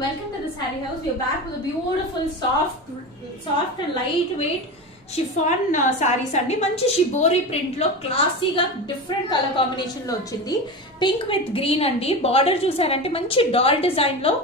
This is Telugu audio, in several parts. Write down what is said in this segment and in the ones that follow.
welcome to the Saree House. We are back with a beautiful soft and lightweight chiffon sarees అండి. మంచి షిబోరి ప్రింట్ లో క్లాసీగా డిఫరెంట్ కలర్ కాంబినేషన్ లో వచ్చింది. పింక్ విత్ గ్రీన్ అండి. బార్డర్ చూసారంటే మంచి డాల్ డిజైన్ లో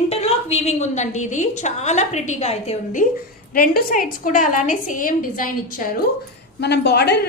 ఇంటర్లాక్ వీవింగ్ ఉందండి. ఇది చాలా ప్రిటీగా అయితే ఉంది. రెండు సైడ్స్ కూడా అలానే సేమ్ డిజైన్ ఇచ్చారు. మనం బార్డర్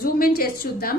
జూమ్ ఇన్ చేసి చూద్దాం.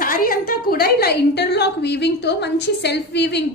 సారీ అంతా కూడా ఇలా ఇంటర్లాక్ వీవింగ్ తో మంచి self weaving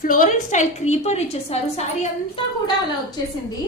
floral style creeper ఇచ్చేసారు. సారీ అంతా కూడా అలా వచ్చేసింది.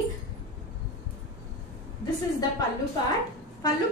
దిస్ ఇస్ ద పల్లు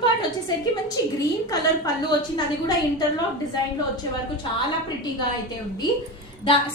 పార్ట్ వచ్చేసరికి మంచి గ్రీన్ కలర్ పల్లు వచ్చింది. అది కూడా ఇంటర్లాక్ డిజైన్ లో వచ్చే వరకు చాలా ప్రిటీగా అయితే ఉంది.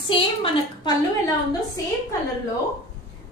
సేమ్ మన పల్లు ఎలా ఉందో సేమ్ కలర్ లో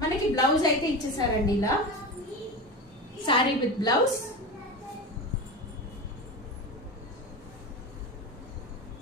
మనకి బ్లౌజ్ అయితే ఇచ్చేసారండి. ఇలా sorry with blouse,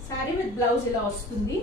sorry with blouse ఇలా వస్తుంది.